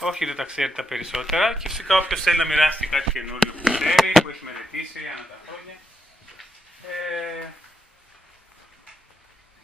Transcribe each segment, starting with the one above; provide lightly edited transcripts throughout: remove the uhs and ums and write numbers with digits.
Όχι, δεν τα ξέρει τα περισσότερα και φυσικά όποιος θέλει να μοιράσει κάτι καινούριο που ξέρει, που έχει μελετήσει ανά τα χρόνια.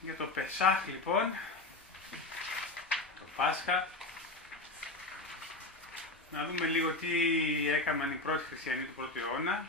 Για το Πεσάχ λοιπόν, το Πάσχα, να δούμε λίγο τι έκαναν οι πρώτοι χριστιανοί του πρώτου αιώνα.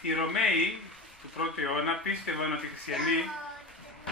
Οι Ρωμαίοι του πρώτου αιώνα πίστευαν ότι οι χριστιανοί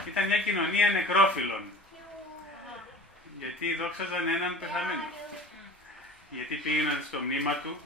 ήταν μια κοινωνία νεκρόφιλων. Γιατί δόξαζαν έναν πεθαμένο. Γιατί πήγαιναν στο μνήμα του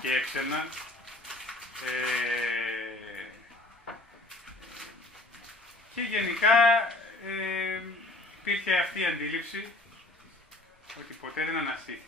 και έξερναν. Και γενικά υπήρχε αυτή η αντίληψη ότι ποτέ δεν αναστήθηκε.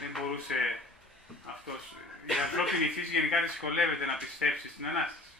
Δεν μπορούσε αυτός, η ανθρώπινη φύση γενικά δυσκολεύεται να πιστέψει στην Ανάσταση.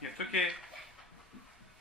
Γι' αυτό και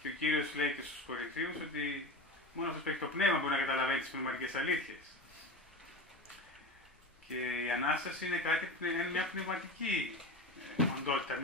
ο Κύριος λέει και στους Κορινθίους ότι μόνο αυτός που έχει το πνεύμα μπορεί να καταλαβαίνει τις πνευματικές αλήθειες. Και η Ανάσταση είναι μια πνευματική οντότητα,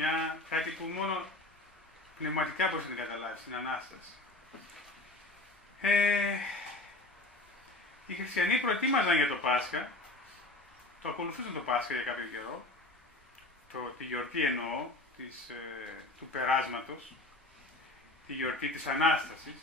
κάτι που μόνο πνευματικά μπορείς να την καταλάβεις, την Ανάσταση. Οι χριστιανοί προετοίμαζαν για το Πάσχα, το ακολουθούσαν το Πάσχα για κάποιο καιρό, τη γιορτή εννοώ, του περάσματος, τη γιορτή της Ανάστασης,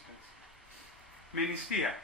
με νηστεία.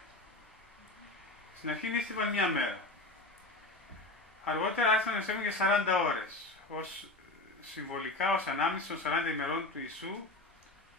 Στην αρχή νήστευαν μια μέρα. Αργότερα άρχισαν να νηστεύουν για 40 ώρες, συμβολικά ως ανάμνηση των 40 ημερών του Ιησού,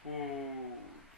που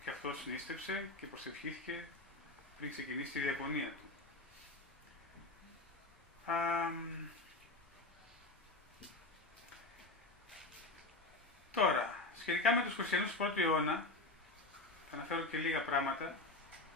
και αυτός νήστεψε και προσευχήθηκε πριν ξεκινήσει τη διακονία του. Τώρα, σχετικά με τους χριστιανούς του πρώτου αιώνα, θα αναφέρω και λίγα πράγματα,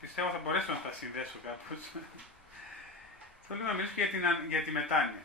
πιστεύω θα μπορέσω να τα συνδέσω κάπως. Θέλω να μιλήσω για τη μετάνοια.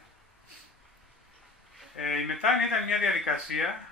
Η μετάνοια ήταν μια διαδικασία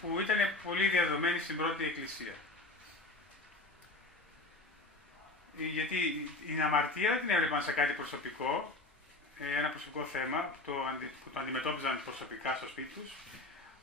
που ήταν πολύ διαδομένη στην πρώτη Εκκλησία. Γιατί η αμαρτία δεν την έβλεπαν σε κάτι προσωπικό, ένα προσωπικό θέμα που το αντιμετώπιζαν προσωπικά στο σπίτι τους,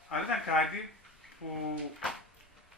αλλά ήταν κάτι που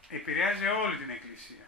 επηρεάζει όλη την Εκκλησία.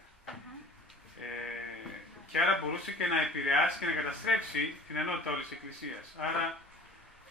Και άρα μπορούσε και να επηρεάσει και να καταστρέψει την ενότητα όλης της Εκκλησίας. Άρα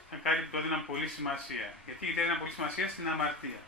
ήταν κάτι που το έδιναν πολύ σημασία. Γιατί έδιναν πολύ σημασία στην αμαρτία.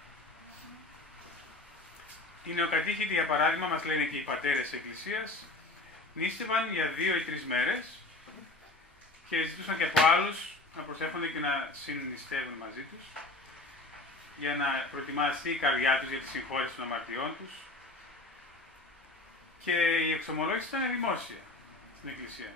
Οι νεοκατήχητοι, για παράδειγμα, μας λένε και οι πατέρες της Εκκλησίας, νήστευαν για 2 ή 3 μέρες και ζητούσαν και από άλλους να προσεύχονται και να συννηστεύουν μαζί τους για να προετοιμαστεί η καρδιά τους για τη συγχώρεση των αμαρτιών τους. Και η εξομολόγηση ήταν δημόσια στην Εκκλησία.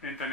Δεν ήταν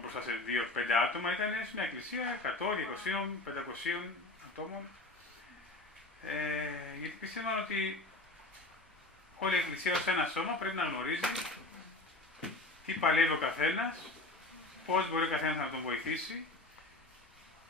μπροστά σε 2-5 άτομα, ήταν σε μια εκκλησία 100, 200, 500 ατόμων. Γιατί πίστευαν ότι όλη η Εκκλησία ως ένα σώμα πρέπει να γνωρίζει τι παλεύει ο καθένας, πώς μπορεί ο καθένας να τον βοηθήσει,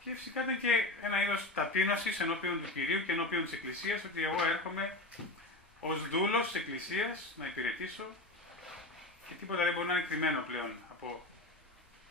και φυσικά ήταν και ένα είδος ταπείνωσης ενώπιον του Κυρίου και ενώπιον της Εκκλησίας, ότι εγώ έρχομαι ως δούλος της Εκκλησίας να υπηρετήσω και τίποτα δεν μπορεί να είναι κρυμμένο πλέον από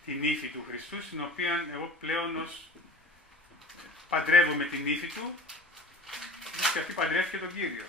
την ύφη του Χριστού, στην οποία εγώ πλέον παντρεύομαι την ύφη του και αυτή παντρεύτηκε τον Κύριο.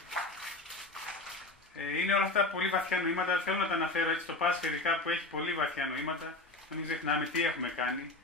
Είναι όλα αυτά πολύ βαθιά νοήματα, θέλω να τα αναφέρω έτσι στο Πάσχα, ειδικά που έχει πολύ βαθιά νοήματα, να μην ξεχνάμε τι έχουμε κάνει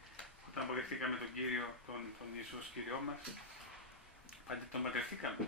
όταν παντρευτήκαμε τον Κύριο, τον Ιησού ως Κύριό μας. Τον παντρευτήκαμε.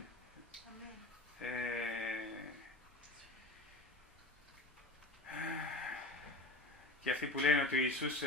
Και αυτοί που λένε ότι ο Ιησούς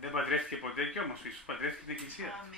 δεν παντρεύτηκε ποτέ, και όμως ο Ιησούς παντρεύτηκε την Εκκλησία.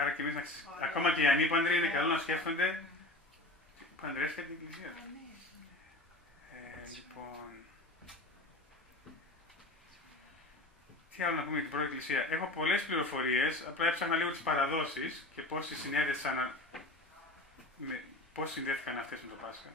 Άρα και εμείς, ακόμα και οι ανήπαντροι, είναι καλό να σκέφτονται παντρεύτηκε την Εκκλησία. Λοιπόν, τι άλλο να πούμε για την πρώτη Εκκλησία. Έχω πολλές πληροφορίες, απλά έψαχνα λίγο τις παραδόσεις και πώς συνδέθηκαν αυτές με το Πάσχα.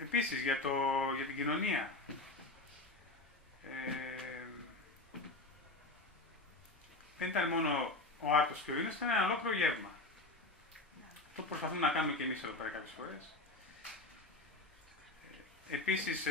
Επίσης, για την κοινωνία. Δεν ήταν μόνο ο άρτος και ο ίνος, ήταν ένα ολόκληρο γεύμα. Αυτό προσπαθούμε να κάνουμε και εμείς εδώ πέρα κάποιες φορές. Επίσης,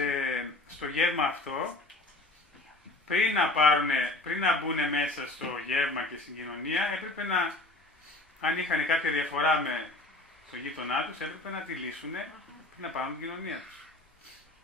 στο γεύμα αυτό, πριν να μπουν μέσα στο γεύμα και στην κοινωνία, έπρεπε να αν είχαν κάποια διαφορά με τον γείτονά τους, έπρεπε να τη λύσουν πριν να πάρουν την κοινωνία τους.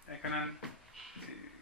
Έκαναν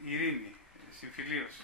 ειρήνη, συμφιλίωση.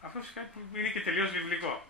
Αυτό φυσικά που είναι και τελείως βιβλικό.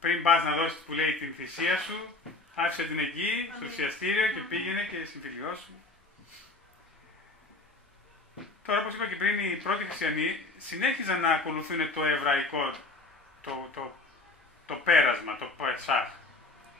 Πριν πας να δώσεις που λέει την θυσία σου, άφησε την εκεί, στο θυσιαστήριο και πήγαινε και συμφιλιώσου. Τώρα, όπως είπα και πριν, οι πρώτοι χριστιανοί συνέχιζαν να ακολουθούν το εβραϊκό, το πέρασμα, το Πεσάχ,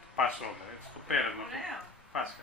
το Passover, το πέρασμα, το Πάσχα.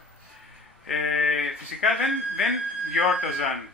Φυσικά δεν γιόρταζαν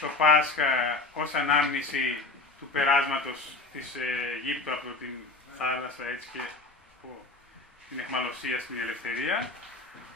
το Πάσχα ως ανάμνηση του περάσματος της Αιγύπτου από την θάλασσα, έτσι, και από την αιχμαλωσία στην ελευθερία,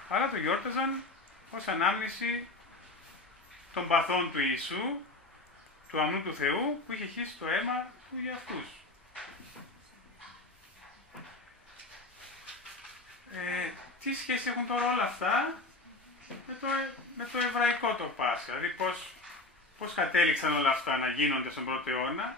αλλά το γιόρταζαν ως ανάμνηση των παθών του Ιησού, του αμνού του Θεού, που είχε χύσει το αίμα του για αυτούς. Τι σχέση έχουν τώρα όλα αυτά με το εβραϊκό το Πάσχα, δηλαδή πώς κατέληξαν όλα αυτά να γίνονται στον πρώτο αιώνα.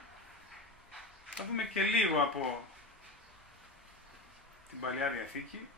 Θα δούμε και λίγο από την Παλαιά Διαθήκη.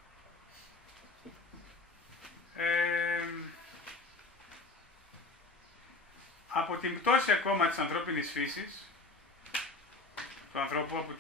Από την πτώση ακόμα της ανθρώπινης φύσης, του ανθρώπου από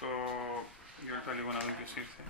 το... Για λίγο να δούμε ποιος ήρθε.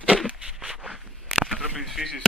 Της ανθρώπινης φύσης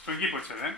στον κήπο της Εδέν.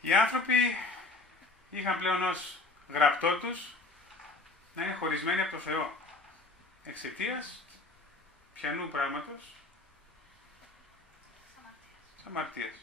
Οι άνθρωποι είχαν πλέον ως γραπτό τους να είναι χωρισμένοι από το Θεό. Εξαιτίας ποιανού πράγματος? Της αμαρτίας.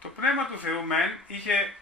Το Πνεύμα του Θεού μεν είχε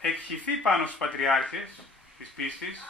εκχυθεί πάνω στους πατριάρχες της πίστης,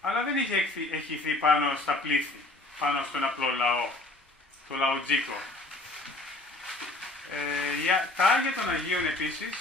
αλλά δεν είχε εκχυθεί πάνω στα πλήθη, πάνω στον απλό λαό, το λαοτζίκο. Τα Άγια των Αγίων επίσης,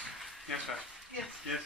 γεια σας, γεια σας.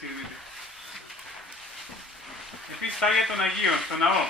Επίσης τα Άγια των Αγίων στο ναό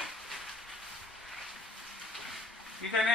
ήταν,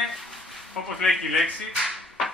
όπως λέει και η λέξη,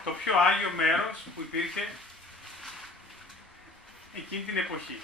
το πιο άγιο μέρος που υπήρχε εκείνη την εποχή.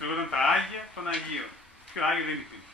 Λεγόταν τα Άγια των Αγίων. Πιο άγιο δεν υπήρχε.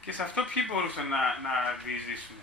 Και σε αυτό ποιοι μπορούσαν να διεισδύσουν?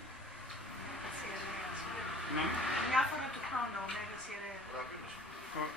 Μια φορά του χρόνου, ο Μέγας Ιερέας.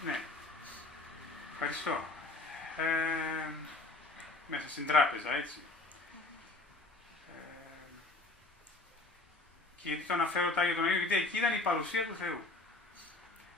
Ναι. Ευχαριστώ. Μέσα στην τράπεζα, έτσι. Και γιατί το αναφέρω τα Άγια των Αγίων? Γιατί εκεί ήταν η παρουσία του Θεού.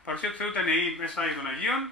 Η παρουσία του Θεού ήταν ή μέσα στα Άγια των Αγίων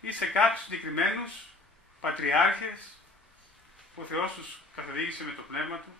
ή σε κάποιους συγκεκριμένους πατριάρχες που ο Θεός τους καθοδήγησε με το Πνεύμα Του.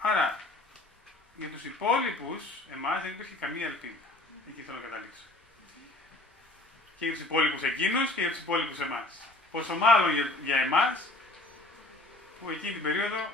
Άρα, για τους υπόλοιπους, εμάς δεν υπήρχε καμία ελπίδα. Εκεί θέλω να καταλήξω. Και για τους υπόλοιπους εκείνους και για τους υπόλοιπους εμάς. Πόσο μάλλον για εμάς, που εκείνη την περίοδο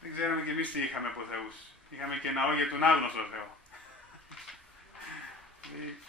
δεν ξέραμε κι εμείς τι είχαμε από θεούς. Είχαμε και ναό για τον άγνωστο Θεό.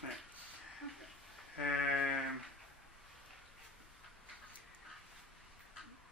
Ναι.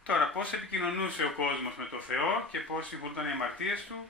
Τώρα, πώς επικοινωνούσε ο κόσμος με το Θεό και πώς συμβούνταν οι αμαρτίες του,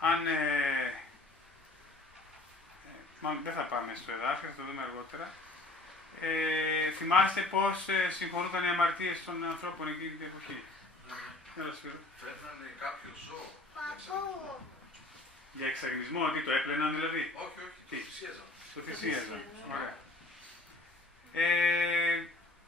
αν... μάλλον δεν θα πάμε στο εδάφιο, θα το δούμε αργότερα. Θυμάστε πώς συγχωρούνταν οι αμαρτίες των ανθρώπων εκείνη την εποχή? Φέρνανε κάποιο ζώο. Για εξαγνισμό, τι το έπλαιναν δηλαδή? Όχι, το θυσίαζαν. Το θυσίαζαν, ωραία.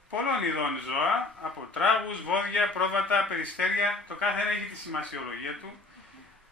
Πολλών ειδών ζώα, από τράγους, βόδια, πρόβατα, περιστέρια, το κάθε ένα έχει τη σημασιολογία του.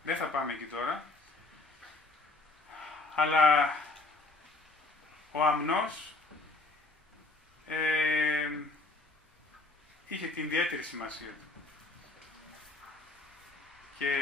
Δεν θα πάμε εκεί τώρα. Αλλά ο αμνός είχε την ιδιαίτερη σημασία του. Και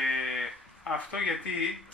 αυτό γιατί,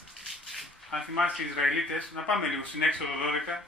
αν θυμάστε οι Ισραηλίτες, να πάμε λίγο στην Έξοδο 12,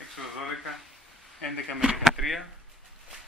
Έξοδο 12, 11 με 13,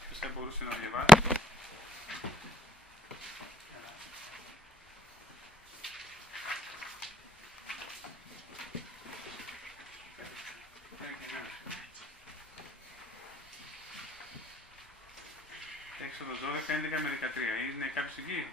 ποιος θα μπορούσε να διαβάσει. Έξοδο 12, 11 με 13, είναι κάποιος εκεί?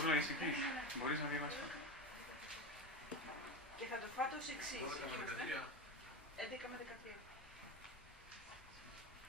Σταυρούλα, είσαι εκεί. Μπορείς να διαβάσεις. Και θα το φάτε ως εξής. 11 με 13.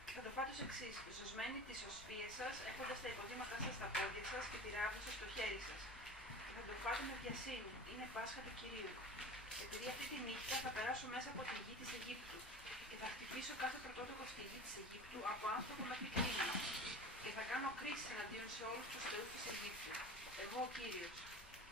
Και θα το φάτε ως εξής. Ζωσμένοι τις οσφίες σας, έχοντας τα υποδήματά σας στα πόδια σας και τη ράβδα σας στο χέρι σας. Και θα το φάτε με βιασύνη. Είναι Πάσχα του Κυρίου. Επειδή αυτή τη νύχτα θα περάσω μέσα από τη γη της Αιγύπτου και θα χτυπήσω κάθε πρωτότοκο στη γη της Αιγύπτου από άνθρωπο μέχρι κτήμα. Και θα κάνω κρίση εναντίον σε όλους τους θεούς της Αιγύπτου. Εγώ ο Κύριος.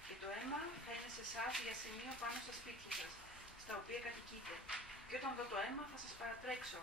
Και το αίμα θα είναι σε εσάς για σημείο πάνω στα σπίτια σας, στα οποία κατοικείτε. Και όταν δω το αίμα θα σας παρατρέξω.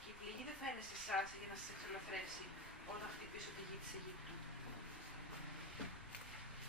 Και η πληγή δεν θα είναι σε εσάς για να σας εξολοθρεύσει όταν χτυπήσω τη γη της Αιγύπτου.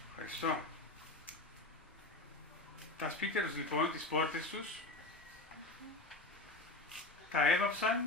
Ευχαριστώ. Τα σπίκερους λοιπόν, τις πόρτες τους, τα έβαψαν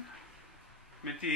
με τι?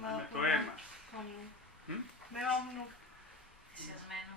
Με το αίμα. Με όμνου. Θυσιασμένο.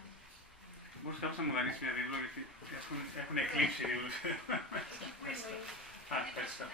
Μπορείς κάποιος να μου δανείσει μια βίβλο, γιατί έχουν εκλείψει οι βίβλους. Α, ευχαριστώ.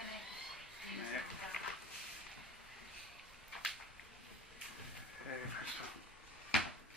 Ευχαριστώ.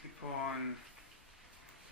Λοιπόν,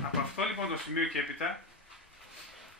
από αυτό λοιπόν το σημείο και έπειτα,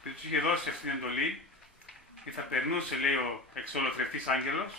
που τους είχε δώσει αυτήν την εντολή, και θα περνούσε, λέει, ο εξολοθρευτής άγγελος,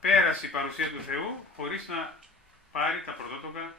πέρασε η παρουσία του Θεού χωρίς να πάρει τα πρωτότοκα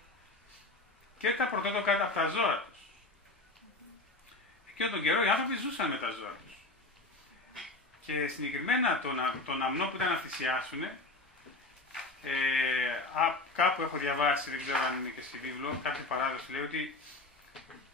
και τα πρωτότοκα από τα ζώα τους. Εκείνο τον καιρό οι άνθρωποι ζούσαν με τα ζώα τους. Και συγκεκριμένα τον αμνό που ήταν να θυσιάσουν, κάπου έχω διαβάσει, δεν ξέρω αν είναι και στη βίβλο, κάποια παράδοση λέει ότι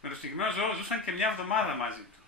με το συγκεκριμένο ζώο ζούσαν και μια εβδομάδα μαζί του.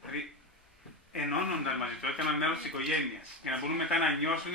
Δηλαδή ενώνονταν μαζί του, έκαναν μέρος της οικογένειας, για να μπορούν μετά να νιώσουν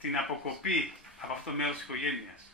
την αποκοπή από αυτό το μέρος της οικογένειας.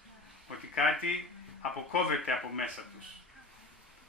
Ότι κάτι αποκόβεται από μέσα τους.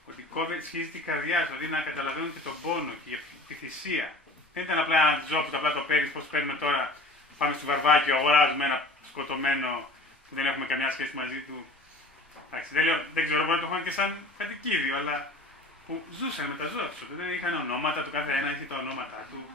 Ότι σχίζει την καρδιά τους, δηλαδή να καταλαβαίνουν και τον πόνο και τη θυσία. Δεν ήταν απλά ένα ζώο που απλά το παίρνεις, πώς παίρνουμε τώρα, πάμε στο βαρβάκιο, αγοράζουμε ένα σκοτωμένο που δεν έχουμε καμιά σχέση μαζί του. Εντάξει, δεν ξέρω, μπορεί να το έχουν και σαν κατοικίδιο, αλλά που ζούσαν με τα ζώα τους. Δεν είχαν ονόματα, το κάθε ένα είχε τα ονόματά του.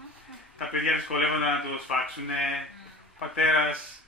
Τα παιδιά δυσκολεύονταν να το σφάξουν. Ο πατέρας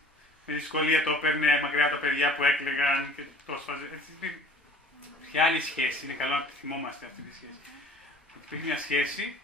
με δυσκολία το έπαιρνε μακριά από τα παιδιά που έκλαιγαν και το σφάζε. Ποια άλλη σχέση, είναι καλό να θυμόμαστε αυτή τη σχέση. Ότι υπήρχε μια σχέση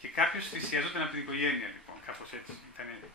και κάποιος θυσιαζόταν από την οικογένεια, λοιπόν, κάπως έτσι ήταν.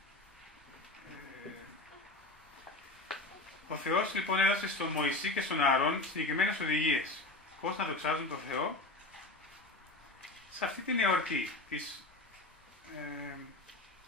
Ο Θεός λοιπόν έδωσε στον Μωυσή και στον Ααρών συγκεκριμένες οδηγίες. Πώς να δοξάζουν τον Θεό σε αυτή την εορτή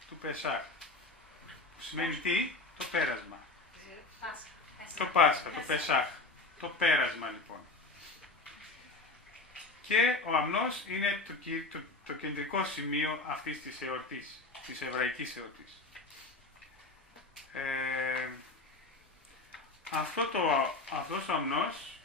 του Πεσάχ. Που σημαίνει τι? Το πέρασμα. Το Πάσχα, το Πεσάχ. Το πέρασμα λοιπόν. Και ο αμνός είναι το κεντρικό σημείο αυτής της εορτής, της εβραϊκής εορτής. Αυτός ο αμνός,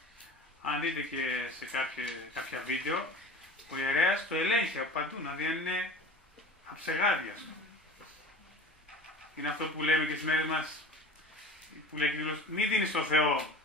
αν δείτε και σε κάποια βίντεο, ο ιερέας το ελέγχει από παντού, δηλαδή αν είναι αψεγάδιαστο. Είναι αυτό που λέμε και στις μέρες μας, που λέει και μην δίνεις στο Θεό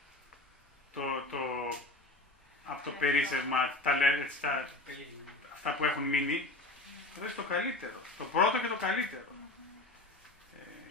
από το περίσσευμα, αυτά που έχουν μείνει, θα δώσει το καλύτερο, το πρώτο και το καλύτερο.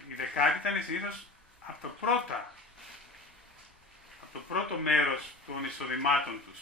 Η δεκάτη ήταν συνήθως από το πρώτο μέρος των εισοδημάτων τους.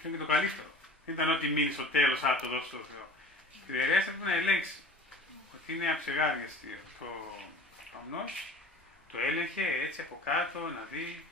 Και είναι και το καλύτερο. Δεν ήταν ότι μείνει στο τέλος, το δώσει στο Θεό. Η ιερέας έπρεπε να ελέγξει ότι είναι αψεγάδιαστη το αμνός, το έλεγχε έτσι από κάτω, να δει.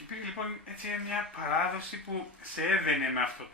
Υπήρχε λοιπόν έτσι μια παράδοση που σε έδαινε με αυτό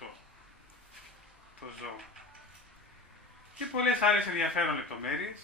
το ζώο. Και πολλές άλλες ενδιαφέρον λεπτομέρειες,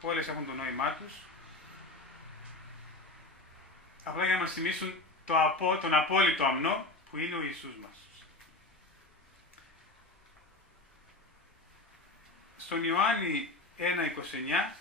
που όλες έχουν το νόημά τους, απλά για να μας θυμίσουν τον απόλυτο αμνό που είναι ο Ιησούς μας. Στον Ιωάννη 1.29,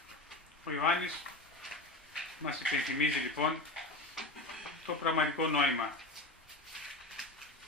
ο Ιωάννης μας υπενθυμίζει λοιπόν το πραγματικό νόημα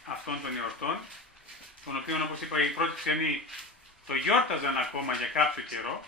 αυτών των εορτών, των οποίων, όπως είπα, οι πρώτοι χριστιανοί το γιόρταζαν ακόμα για κάποιο καιρό.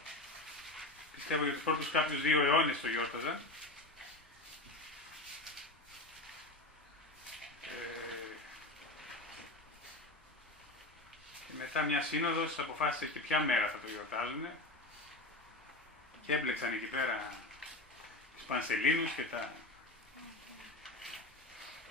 Πιστεύω για τους πρώτους κάποιους 2 αιώνες το γιόρταζαν. Και μετά μια σύνοδος αποφάσισε και ποια μέρα θα το γιορτάζουν. και έμπλεξαν εκεί πέρα τους Πανσελίνους και τα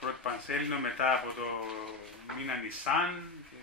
πρώτο Πανσέλινο, μετά από το μήνα Νισάν. Και...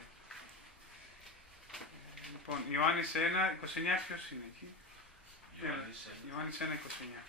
λοιπόν, Ιωάννης 1, 29, ποιος είναι εκεί? Ιωάννης 1, 29.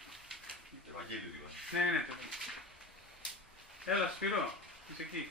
Ευαγγέλιο δηλαδή. Ναι. Έλα, Σπύρο, είσαι εκεί.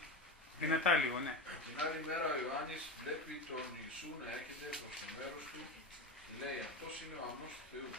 Δυνατά λίγο, ναι. Την άλλη μέρα ο Ιωάννης βλέπει τον Ιησού να έρχεται προς το μέρος του και λέει αυτός είναι ο αμνός του Θεού.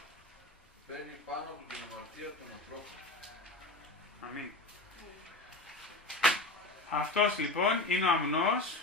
Παίρνει πάνω από την αμαρτία των ανθρώπων. Αμήν. Αυτός λοιπόν είναι ο αμνός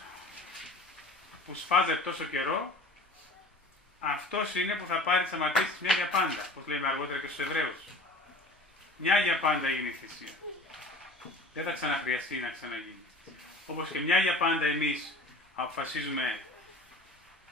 που σφάζεται τόσο καιρό. Αυτός είναι που θα πάρει τις αμαρτίες μια για πάντα, όπως λέμε αργότερα και στους Εβραίους. Μια για πάντα έγινε η θυσία. Δεν θα ξαναχρειαστεί να ξαναγίνει. Όπως και μια για πάντα εμείς αποφασίζουμε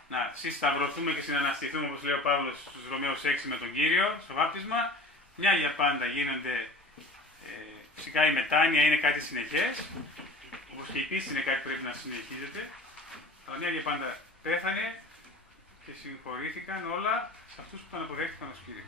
να συσταυρωθούμε και συναναστηθούμε, όπως λέει ο Παύλος στους Ρωμαίους 6 με τον Κύριο, στο βάπτισμα, μια για πάντα γίνονται, φυσικά η μετάνοια είναι κάτι συνεχές, όπως και η πίστη είναι κάτι που πρέπει να συνεχίζεται, αλλά μια για πάντα πέθανε και συγχωρήθηκαν όλα σε αυτούς που τον αποδέχτηκαν ως Κύριο.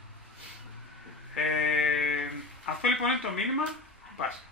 Αυτό λοιπόν είναι το μήνυμα του Πάσχα.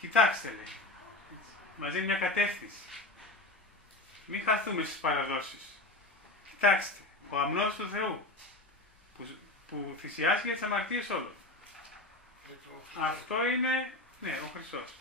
Κοιτάξτε, λέει, μας δίνει μια κατεύθυνση. Μην χαθούμε στις παραδόσεις. Κοιτάξτε, ο αμνός του Θεού που θυσιάζει για τις αμαρτίες όλων. Αυτό είναι, ναι, ο Χριστός.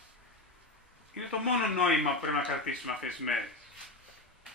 Είναι το μόνο νόημα που πρέπει να κρατήσουμε αυτές τις μέρες.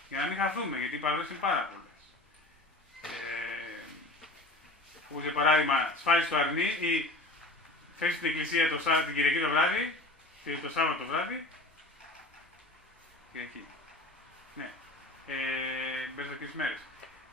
Για να μην χαθούμε, γιατί οι παραδόσεις είναι πάρα πολλές. Όπως για παράδειγμα, σφάζεις το αρνί ή θες στην εκκλησία την Κυριακή το βράδυ, το Σάββατο το βράδυ. Κυριακή. Ναι. Μπες αυτές μέρες.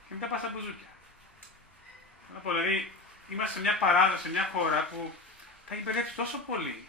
Και μετά πας στα μπουζούκια. Δηλαδή, είμαστε σε μια παράδοση, σε μια χώρα που τα έχει μπερδέψει τόσο πολύ.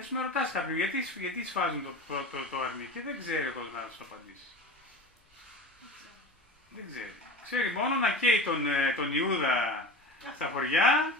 Ας με ρωτάς κάποιον, γιατί σφάζουν το αρνί και δεν ξέρει ο κόσμος να σου απαντήσει. Δεν ξέρει. Ξέρει μόνο να καίει τον Ιούδα στα χωριά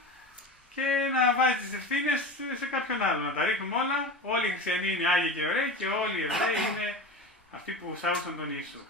και να βάζει τις ευθύνες σε κάποιον άλλο. Να τα ρίχνουμε όλα. Όλοι οι χριστιανοί είναι άγιοι και ωραίοι και όλοι οι Εβραίοι είναι αυτοί που σάβωσαν τον Ιησού.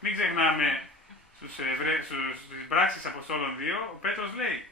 Μην ξεχνάμε στις πράξεις Αποστόλων 2, ο Πέτρος λέει,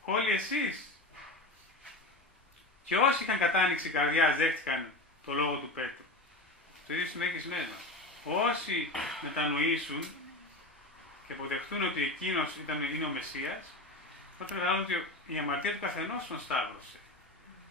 όλοι εσείς και όσοι είχαν κατάνοιξη καρδιάς δέχτηκαν το λόγο του Πέτρου. Το ίδιο συνέχει στις μέρες μας. Όσοι μετανοήσουν και αποδεχτούν ότι εκείνος είναι ο Μεσσίας, τότε λέγανε ότι η αμαρτία του καθενός τον σταύρωσε.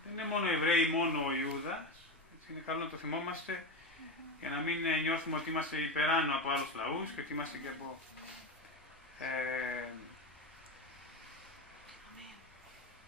Δεν είναι μόνο οι Εβραίοι, μόνο ο Ιούδας. Έτσι είναι καλό να το θυμόμαστε για να μην νιώθουμε ότι είμαστε υπεράνω από άλλους λαούς και ότι είμαστε και από...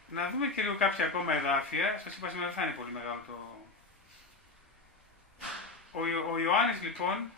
Να δούμε και λίγο κάποια ακόμα εδάφια. Σας είπα σήμερα δεν θα είναι πολύ μεγάλο το... Ο Ιωάννης λοιπόν,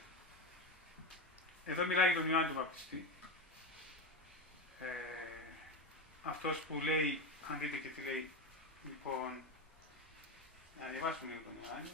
εδώ μιλάει για τον Ιωάννη τον Βαπτιστή. Αυτός που λέει, αν δείτε και τι λέει, λοιπόν, να διαβάσουμε λίγο τον Ιωάννη.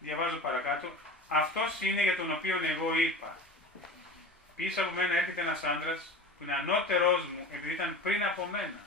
Διαβάζω παρακάτω. Αυτός είναι για τον οποίο εγώ είπα. Πίσω από μένα έρχεται ένας άντρας που είναι ανώτερός μου, επειδή ήταν πριν από μένα.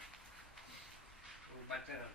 Ο πατέρας.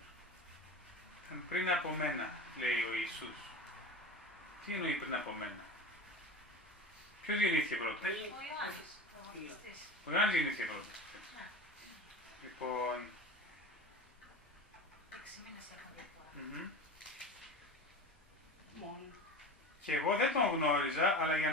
Ήταν πριν από μένα, λέει ο Ιησούς. Τι εννοεί πριν από μένα? Ποιος γεννήθηκε πρώτος? Ο Ιωάννης. Ο Ιωάννης γεννήθηκε πρώτος. Λοιπόν... 6 μήνες είχα διαφορά. Και εγώ δεν τον γνώριζα, αλλά για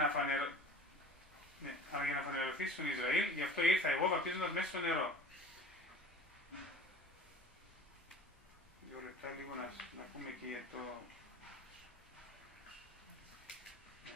να φανερωθεί στον Ισραήλ, γι' αυτό ήρθα εγώ βαπτίζοντας μέσα στο νερό. 2 λεπτά λίγο να πούμε και για το...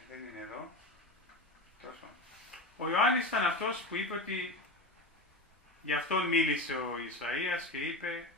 δεν είναι εδώ. Τόσο. Ο Ιωάννης ήταν αυτός που είπε ότι γι' αυτόν μίλησε ο Ισαΐας και είπε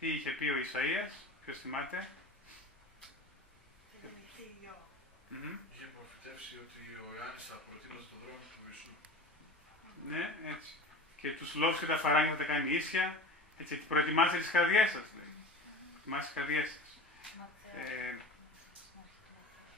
τι είχε πει ο Ισαΐας, ποιος θυμάται? Είχε προφητεύσει ότι ο Ιωάννης θα προτείνωσε τον δρόμο του Ιησού. Ναι, έτσι. Και τους λόγους και τα φαράγγια θα τα κάνει ίσια. Έτσι, προετοιμάστε τις καρδιές σας, λέει. Προετοιμάστε τις καρδιές σας.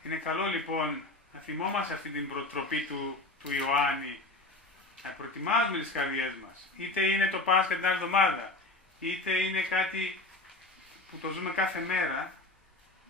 Είναι καλό λοιπόν να θυμόμαστε αυτή την προτροπή του Ιωάννη, να προετοιμάζουμε τις καρδιές μας. Είτε είναι το Πάσχα την άλλη εβδομάδα, είτε είναι κάτι που το ζούμε κάθε μέρα.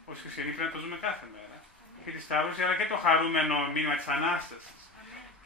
Ως χριστιανοί πρέπει να το ζούμε κάθε μέρα. και τη Σταύρωση, αλλά και το χαρούμενο μήνυμα της Ανάστασης.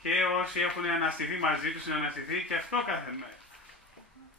Και όσοι έχουν αναστηθεί μαζί τους, να αναστηθεί και αυτό κάθε μέρα.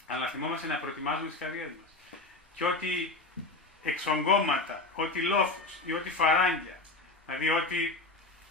Αλλά θυμόμαστε να προετοιμάζουμε τις καρδιές μας. Και ό,τι εξογκώματα, ό,τι λόφος ή ό,τι φαράγγια, δηλαδή ό,τι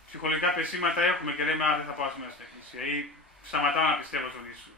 ψυχολογικά πεσήματα έχουμε και λέμε «Α, δεν θα πάω σήμερα στην εκκλησία» ή «Σταματάω να πιστεύω στον Ιησού»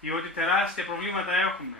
ή ό,τι τεράστια προβλήματα έχουμε,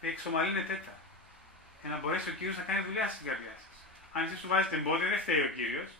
εξομαλύνετε τα, για να μπορέσει ο Κύριος να κάνει δουλειά στην καρδιά σας. Αν εσείς σου βάζετε εμπόδια, δεν φταίει ο Κύριος.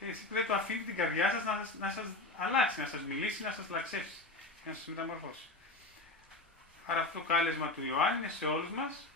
Εσύ δεν το αφήνει την καρδιά σας να σας αλλάξει, να σας μιλήσει, να σας λαξεύσει και να σας μεταμορφώσει. Άρα αυτό το κάλεσμα του Ιωάννη είναι σε όλους μας.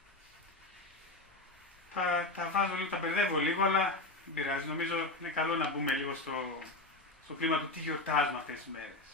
Τα βάζω λίγο, τα μπερδεύω λίγο, αλλά δεν πειράζει. Νομίζω είναι καλό να μπούμε λίγο στο κλίμα του τι γιορτάζουμε αυτές τις μέρες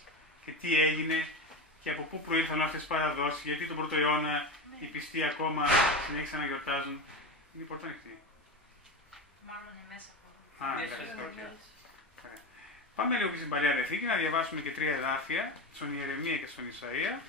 και τι έγινε και από πού προήλθαν αυτές τις παραδόσεις, γιατί τον πρώτο αιώνα οι πιστοί ακόμα συνέχισαν να γιορτάζουν. Είναι η πόρτα ανοιχτή. Μάλλον είναι μέσα από Πάμε λίγο και στην Παλιά Διαθήκη να διαβάσουμε και 3 εδάφια, στον Ιερεμία και στον Ισαΐα,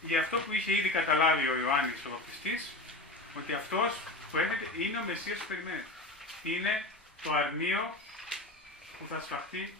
για αυτό που είχε ήδη καταλάβει ο Ιωάννης ο Βαπτιστής, ότι αυτός που έρχεται είναι ο Μεσσίας που περιμένετε. Είναι το αρνείο που θα σφαχτεί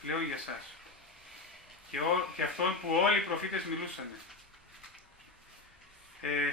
πλέον για εσάς. Και αυτόν που όλοι οι προφήτες μιλούσαν.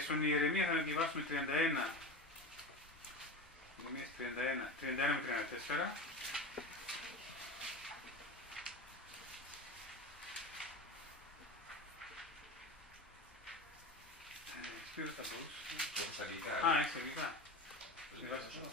Στον Ιερεμία θα διαβάσουμε 31 με 34. Σπύρος θα μπορούσε. Το έχω στα αγγλικά. Α, έχεις αγγλικά. Ευχαριστώ.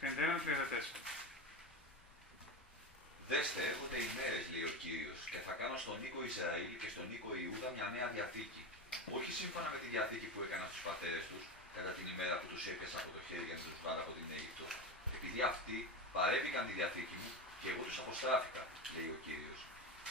31 με 34. Δέστε, έρχονται οι μέρες, λέει ο Κύριος, και θα κάνω στον οίκο Ισραήλ και στον οίκο Ιούδα μια νέα διαθήκη. Όχι σύμφωνα με τη διαθήκη που έκανα στους πατέρες τους, κατά την ημέρα που τους έπιασα από το χέρι για να τους πάρω από την Αίγυπτο. Επειδή αυτοί παρέβηκαν τη διαθήκη μου και εγώ τους αποστράφηκα, λέει ο Κύριος.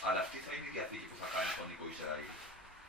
Αλλά αυτή θα είναι η διαθήκη που θα κάνει στον οίκο Ισραήλ.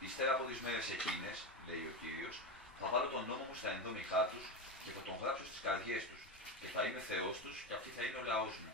Ύστερα από τις μέρες εκείνες, λέει ο Κύριος, θα βάλω τον νόμο μου στα ενδόμηχά τους και θα τον γράψω στις καρδιές τους. Και θα είμαι Θεός τους και αυτοί θα είναι ο λαός μου.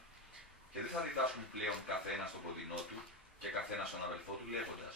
Και δεν θα διδάσκουν πλέον καθένα στον κοντινό του και καθένα στον αδελφό του, λέγοντας: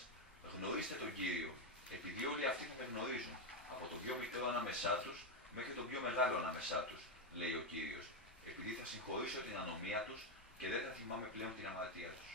γνωρίστε τον Κύριο, επειδή όλοι αυτοί που με γνωρίζουν, από τον πιο μικρό ανάμεσά τους μέχρι τον πιο μεγάλο ανάμεσά τους, λέει ο Κύριος, επειδή θα συγχωρήσω την ανομία τους και δεν θα θυμάμαι πλέον την αμαρτία τους.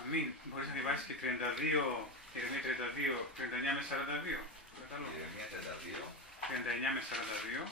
Αμήν. Μπορείς να διαβάσεις και 32, Ιερεμία 32, 39 με 42. Ιερεμία 32. 39 με 42.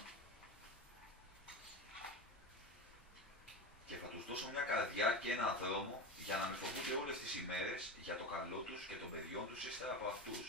Και θα τους δώσω μια καρδιά και έναν δρόμο για να με φοβούνται όλες τις ημέρες για το καλό τους και των παιδιών τους ύστερα από αυτούς.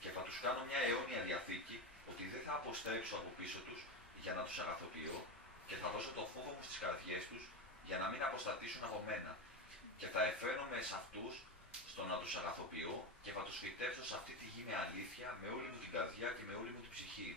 Και θα τους κάνω μια αιώνια διαθήκη ότι δεν θα αποστρέψω από πίσω τους για να τους αγαθοποιώ και θα δώσω το φόβο μου στις καρδιές τους για να μην αποστατήσουν από μένα. Και θα εφαίνομαι σε αυτούς στο να τους αγαθοποιώ και θα τους φυτέψω σε αυτή τη γη με αλήθεια, με όλη μου την καρδιά και με όλη μου την ψυχή.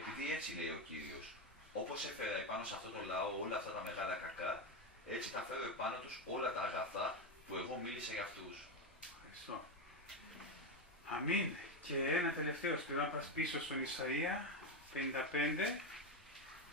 Επειδή έτσι λέει ο Κύριος, όπως έφερα επάνω σε αυτό το λαό όλα αυτά τα μεγάλα κακά, έτσι θα φέρω επάνω τους όλα τα αγαθά που εγώ μίλησα για αυτούς. Ευχαριστώ. Αμήν. Και ένα τελευταίο σπίρο, να πας πίσω στον Ισαΐα 55,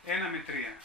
1 με 3.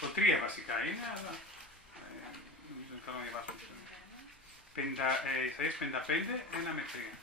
Το 3 βασικά είναι, αλλά νομίζω είναι καλό να διαβάσουμε. Ισαΐας 55, 1 με 3.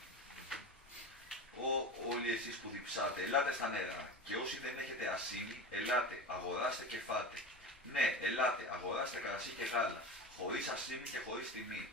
Όλοι εσείς που διψάτε, ελάτε στα νερά. Και όσοι δεν έχετε ασύνη, ελάτε, αγοράστε και φάτε. Ναι, ελάτε, αγοράστε κρασί και γάλα, χωρίς ασύνη και χωρίς τιμή.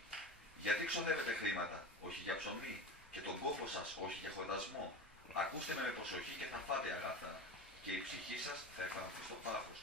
Γιατί ξοδεύετε χρήματα, όχι για ψωμί, και τον κόπο σας, όχι για χορτασμό. Ακούστε με προσοχή και θα φάτε αγαθά, και η ψυχή σας θα εφαρμοστεί στο πάθος.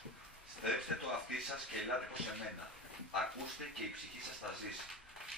Στρέψτε το αυτί σας και ελάτε προς εμένα. Ακούστε και η ψυχή σας θα ζήσει.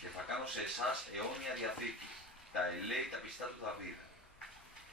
Και θα κάνω σε εσάς αιώνια διαθήκη, τα ελέη τα πιστά του Δαβίδ.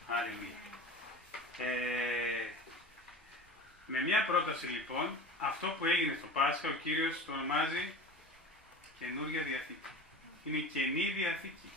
Αλληλούια. Με μια πρόταση λοιπόν, αυτό που έγινε στο Πάσχα, ο Κύριος το ονομάζει καινούργια Διαθήκη. Είναι η Καινή Διαθήκη.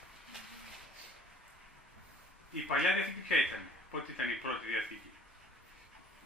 Η Παλιά Διαθήκη ποια ήταν, πότε ήταν η πρώτη Διαθήκη?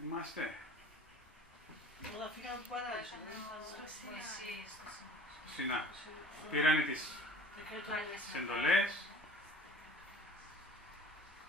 Είμαστε. Όταν φύγανε του παράδεισου. Συνά. Πήρανε τις εντολές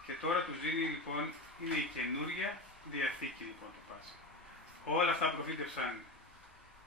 και τώρα τους δίνει λοιπόν, είναι η καινούρια Διαθήκη λοιπόν το Πάσχα. Όλα αυτά που προφήτευσαν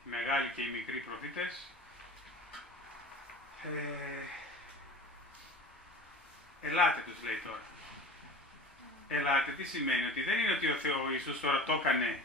οι μεγάλοι και οι μικροί προφήτες Ελάτε, τους λέει τώρα. Ελάτε, τι σημαίνει? Ότι δεν είναι ότι ο Θεός Ιησούς τώρα το έκανε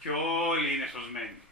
και όλοι είναι σωσμένοι.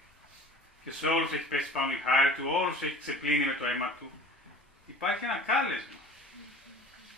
Και σε όλους έχει πέσει πάνω η χάρη του, όλους έχει ξεπλύνει με το αίμα του. Υπάρχει ένα κάλεσμα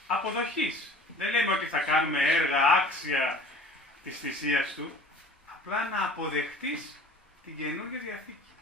αποδοχής. Δεν λέμε ότι θα κάνουμε έργα άξια της θυσίας του, απλά να αποδεχτείς την καινούργια Διαθήκη.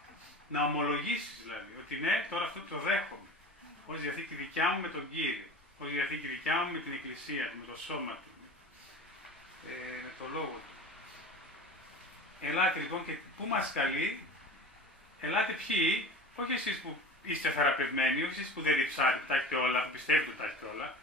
Να ομολογήσεις δηλαδή, ότι ναι, τώρα αυτό το δέχομαι. Ως Διαθήκη δικιά μου με τον Κύριο. Ως Διαθήκη δικιά μου με την Εκκλησία του, με το σώμα του, με το λόγο του. Ελάτε λοιπόν και πού μας καλεί? Ελάτε ποιοι? Όχι εσείς που είστε θεραπευμένοι, όχι εσείς που δεν διψάτε, που τα έχετε όλα, που πιστεύετε ότι τα έχετε όλα.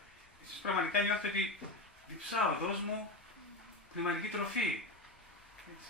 Εσείς πραγματικά νιώθετε ότι διψάω, δώσ' μου πνευματική τροφή. Έτσι.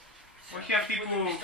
Όχι αυτοί που...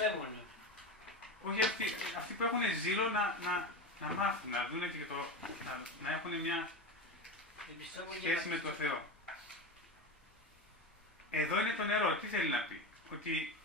Όχι αυτοί που έχουν ζήλο να μάθουν, να δουν και να έχουν μια σχέση με τον Θεό. Εδώ είναι το νερό. Τι θέλει να πει? Ότι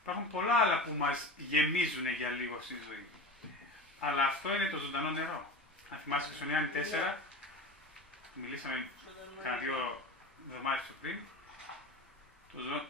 υπάρχουν πολλά άλλα που μας γεμίζουν για λίγο στη ζωή. Αλλά αυτό είναι το ζωντανό νερό. Αν θυμάστε στον Ιωάννη 4, μιλήσαμε κάνα 2 εβδομάδες πριν,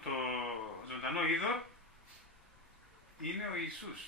το ζωντανό είδωρ είναι ο Ιησούς.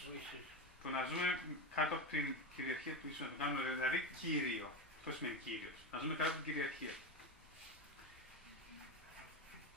Το να ζούμε κάτω από την κυριαρχία του Ιησού, να το κάνουμε δηλαδή Κύριο. Αυτό σημαίνει Κύριος. Να ζούμε κάτω από την κυριαρχία.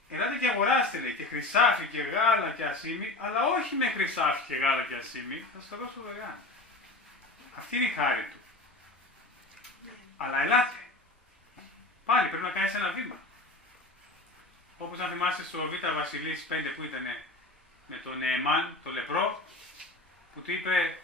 Ελάτε και αγοράστε, λέει, και χρυσάφι και γάλα και ασίμι, αλλά όχι με χρυσάφι και γάλα και ασίμι, θα σας τα δώσω δωρεάν. Αυτή είναι η χάρη του. Αλλά ελάτε. Πάλι πρέπει να κάνεις ένα βήμα. Όπως αν θυμάστε στο Β' Βασιλείς 5 που ήταν με τον Νεεμάν, τον λεπρό, που του είπε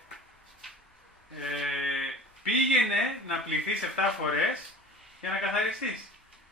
πήγαινε να πληθείς 7 φορές για να καθαριστείς.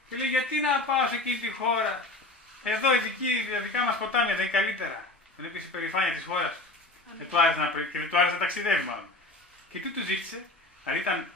Και λέει, γιατί να πάω σε εκείνη τη χώρα? Εδώ τα δικά μας ποτάμια δεν είναι καλύτερα. Δεν έπεισε η περηφάνεια της χώρας. Και δεν του άρεσε να ταξιδεύει μάλλον. Και τι του ζήτησε? Δηλαδή ήταν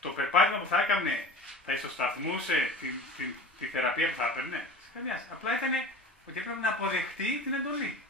το περπάτημα που θα έκανε, θα ισοσταθμούσε τη θεραπεία που θα έπαιρνε. Απλά ήταν ότι έπρεπε να αποδεχτεί την εντολή.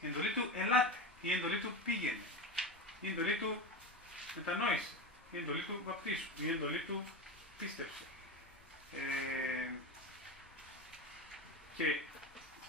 Η εντολή του ελάτε. Η εντολή του πήγαινε. Η εντολή του μετανόησε. Η εντολή του βαπτίσου. Η εντολή του πίστεψε. Και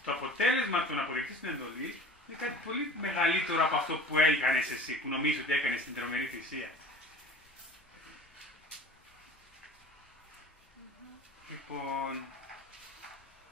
το αποτέλεσμα του να αποδεχτείς την εντολή είναι κάτι πολύ μεγαλύτερο από αυτό που έκανες εσύ, που νομίζω ότι έκανες στην τρομερή θυσία. Λοιπόν,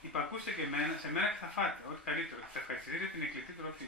υπακούστε και εμένα, σε μένα και θα φάτε, ό,τι καλύτερο, και θα ευχαριστηθείτε την εκλεκτή τροφή.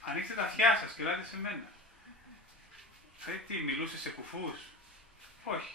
Ανοίξτε τα αυτιά σας και ελάτε σε μένα. Τι, μιλούσε σε κουφούς? Όχι.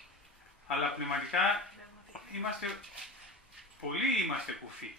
Αλλά πνευματικά πολλοί είμαστε κουφοί.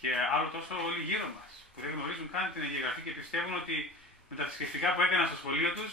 Και άλλο τόσο όλοι γύρω μας, που δεν γνωρίζουν καν την Αγία Γραφή και πιστεύουν ότι με τα θρησκευτικά που έκαναν στο σχολείο τους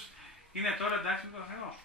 είναι τώρα εντάξει με τον Θεό.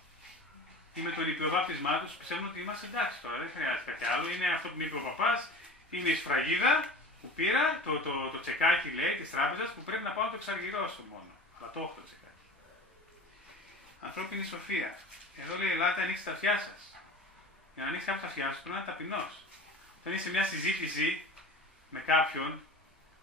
Ή με τον υπηοβάπτισμά τους πιστεύουν ότι είμαστε εντάξει τώρα, δεν χρειάζεται κάτι άλλο. Είναι αυτό που μου είπε ο παπάς, είναι η σφραγίδα που πήρα, το τσεκάκι λέει της τράπεζας που πρέπει να πάω να το εξαργυρώσω μόνο. Αλλά το έχω το τσεκάκι. Ανθρώπινη σοφία. Εδώ λέει ελάτε ανοίξτε τα αυτιά σας. Για να ανοίξει κάποιος τα αυτιά σου πρέπει να είναι ταπεινός. Όταν είσαι σε μια συζήτηση με κάποιον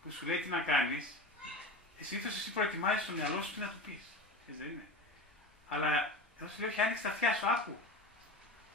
που σου λέει τι να κάνεις, συνήθως εσύ προετοιμάζεις στο μυαλό σου τι να του πεις. Έτσι δεν είναι? Αλλά εδώ σου λέει όχι, άνοιξε τα αυτιά σου, άκου.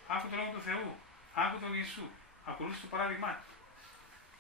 Άκου το λόγο του Θεού. Άκου τον Ιησού. Ακολούθησε το παράδειγμά του.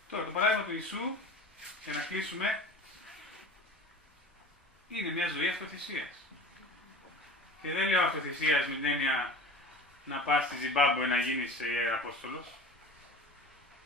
Τώρα το παράδειγμα του Ιησού, για να κλείσουμε, είναι μια ζωή αυτοθυσίας. Και δεν λέω αυτοθυσίας με την έννοια να πας στη Ζιμπάμπουε να γίνεις Απόστολος.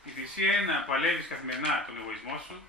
Η θυσία είναι να παλεύεις καθημερινά τον εγωισμό σου,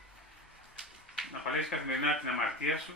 να παλεύεις καθημερινά την αμαρτία σου,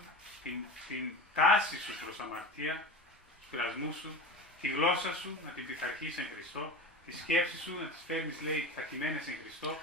την τάση σου προς αμαρτία, τους πειρασμούς σου, τη γλώσσα σου να την πειθαρχείς εν Χριστώ, τη σκέψη σου να τις φέρνεις, λέει, κακημένες εν Χριστώ,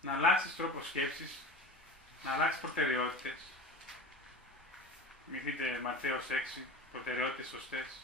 να αλλάξεις τρόπο σκέψης, να αλλάξεις προτεραιότητες. Θυμηθείτε Ματθαίος 6, προτεραιότητες σωστές,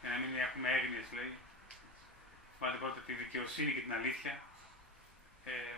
για να μην έχουμε έγνοιες, λέει. Βάλτε πρώτα τη δικαιοσύνη και την αλήθεια.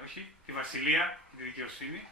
Όχι, τη βασιλεία και τη δικαιοσύνη.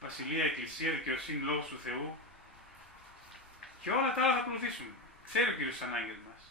Βασιλεία, εκκλησία, δικαιοσύνη, λόγος του Θεού. Και όλα τα άλλα θα ακολουθήσουν. Ξέρει ο Κύριος τις ανάγκες μας.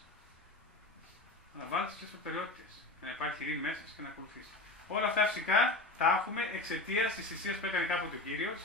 Αλλά βάλτε τις προτεραιότητες. Να υπάρχει ειρήνη μέσα και να ακολουθήσει. Όλα αυτά φυσικά τα έχουμε εξαιτίας της θυσίας που έκανε κάποτε ο Κύριος.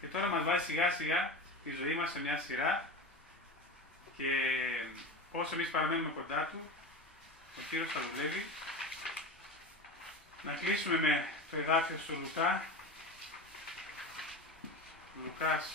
Και τώρα μας βάζει σιγά σιγά τη ζωή μας σε μια σειρά. Και όσο εμείς παραμένουμε κοντά του, ο Κύριος θα δουλεύει. Να κλείσουμε με το εδάφιο στο Λουκά. Λουκάς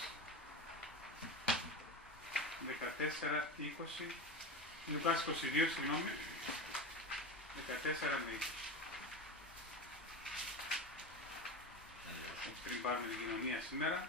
14 και 20. Λουκάς 22, συγγνώμη. 14 με 20. Πριν πάρουμε την κοινωνία σήμερα.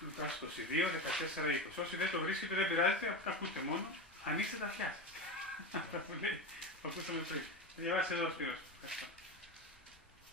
Λουκάς 22, 14, 20. Όσοι δεν το βρίσκετε δεν πειράζεται, ακούτε μόνο. Ανοίξτε τα αυτιά σας. Αυτά που λέει, που ακούσαμε πριν. Διαβάστε εδώ, Σπύρος.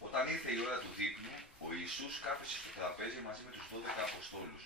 Όταν ήρθε η ώρα του δείπνου, ο Ιησούς κάθισε στο τραπέζι μαζί με τους 12 Αποστόλους.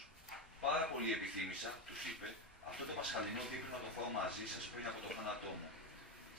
Πάρα πολύ επιθύμησα, τους είπε, αυτό το πασχαλινό δείπνο να το φάω μαζί σας πριν από το θάνατό μου.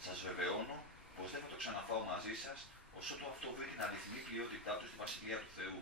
Σας βεβαιώνω πως δεν θα το ξαναφάω μαζί σας, ώσοτου αυτό βρει την αληθινή πλειότητά του στη Βασιλεία του Θεού.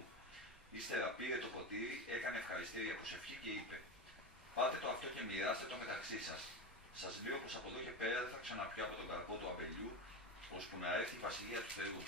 Ύστερα πήρε το ποτήρι, έκανε ευχαριστήρια προσευχή και είπε: Πάρτε το αυτό και μοιράστε το μεταξύ σας. Σας λέω πως από εδώ και πέρα δεν θα ξαναπιώ από τον καρπό του αμπελιού, ώσπου να έρθει η Βασιλεία του Θεού.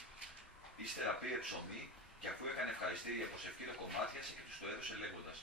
Ύστερα πήρε ψωμί και αφού έκανε ευχαριστήρια προσευχή το κομμάτιασε και τους το έδωσε λέγοντας: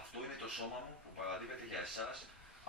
Αυτό είναι το σώμα μου που παραδίδεται για εσάς,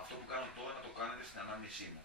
αυτό που κάνω τώρα να το κάνετε στην ανάμνησή μου.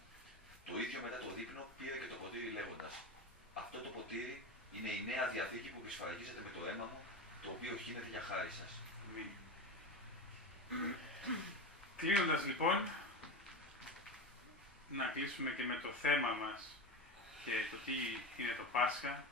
Το ίδιο μετά το δείπνο πήρε και το ποτήρι λέγοντας: Αυτό το ποτήρι είναι η νέα διαθήκη που επισφραγίζεται με το αίμα μου, το οποίο χύνεται για χάρη σας. Κλείνοντας λοιπόν, να κλείσουμε και με το θέμα μας και το τι είναι το Πάσχα.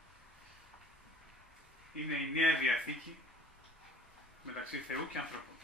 Είναι η νέα διαθήκη μεταξύ Θεού και ανθρώπων.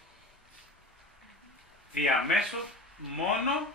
Διαμέσω μόνο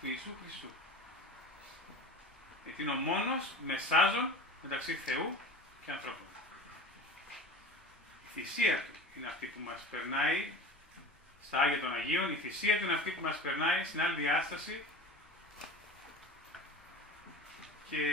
του Ιησού Χριστού. Γιατί είναι ο μόνος μεσάζων μεταξύ Θεού και ανθρώπων. Η θυσία του είναι αυτή που μας περνάει στα Άγια των Αγίων, η θυσία του είναι αυτή που μας περνάει στην άλλη διάσταση και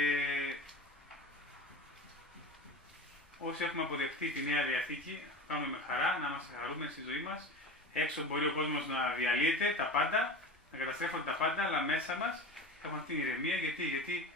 όσοι έχουμε αποδεχτεί τη Νέα Διαθήκη, κάνουμε με χαρά, να είμαστε χαρούμενοι στη ζωή μας. Έξω μπορεί ο κόσμος να διαλύεται τα πάντα, να καταστρέφονται τα πάντα, αλλά μέσα μας έχουμε αυτή την ηρεμία. Γιατί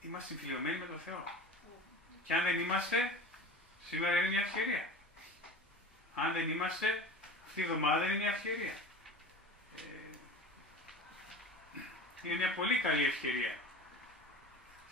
είμαστε συμφιλειωμένοι με τον Θεό. Και αν δεν είμαστε, σήμερα είναι μια ευκαιρία. Αν δεν είμαστε, αυτή η εβδομάδα είναι μια ευκαιρία. Είναι μια πολύ καλή ευκαιρία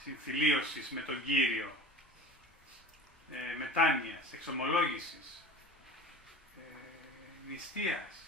συμφιλίωσης με τον Κύριο, μετάνοιας, εξομολόγησης, νηστείας.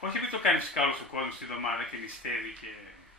Όχι επειδή το κάνει φυσικά όλος ο κόσμος τη εβδομάδα και νηστεύει και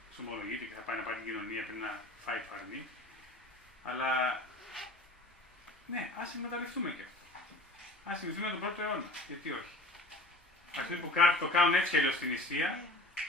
εξομολογείται και θα πάει να πάρει την κοινωνία πριν να φάει φαρμί, αλλά ναι, ας συμμεταλλευτούμε και αυτό. Ας θυμηθούμε τον πρώτο αιώνα. Γιατί όχι. Αυτοί που το κάνουν έτσι αλλιώς στην νηστεία,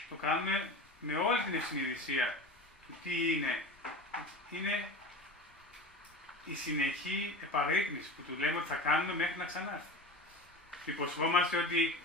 το κάνουμε με όλη την ευσυνειδησία του τι είναι. Είναι η συνεχή επαγρύπνηση που του λέμε ότι θα κάνουμε μέχρι να ξανάρθει. Υποσχόμαστε ότι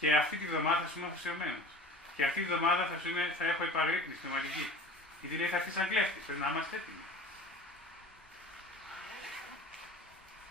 και αυτή τη βδομάδα θα είμαι αφοσιωμένος. Και αυτή τη βδομάδα θα έχω επαγρύπνηση πνευματική. Γιατί λέει θα έρθει σαν κλέφτης, πρέπει να είμαστε έτοιμοι.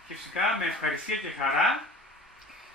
Και φυσικά με ευχαριστία και χαρά,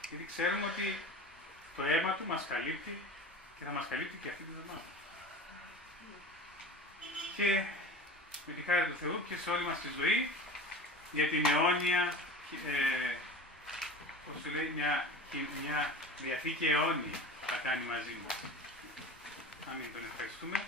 γιατί ξέρουμε ότι το αίμα του μας καλύπτει και θα μας καλύπτει και αυτή τη βδομάδα. Και με τη χάρη του Θεού και σε όλη μας τη ζωή, για την αιώνια, πώς το λέει, μια διαθήκη αιώνια θα κάνει μαζί μας. Αμήν, τον ευχαριστούμε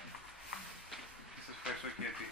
και σας ευχαριστώ και για την...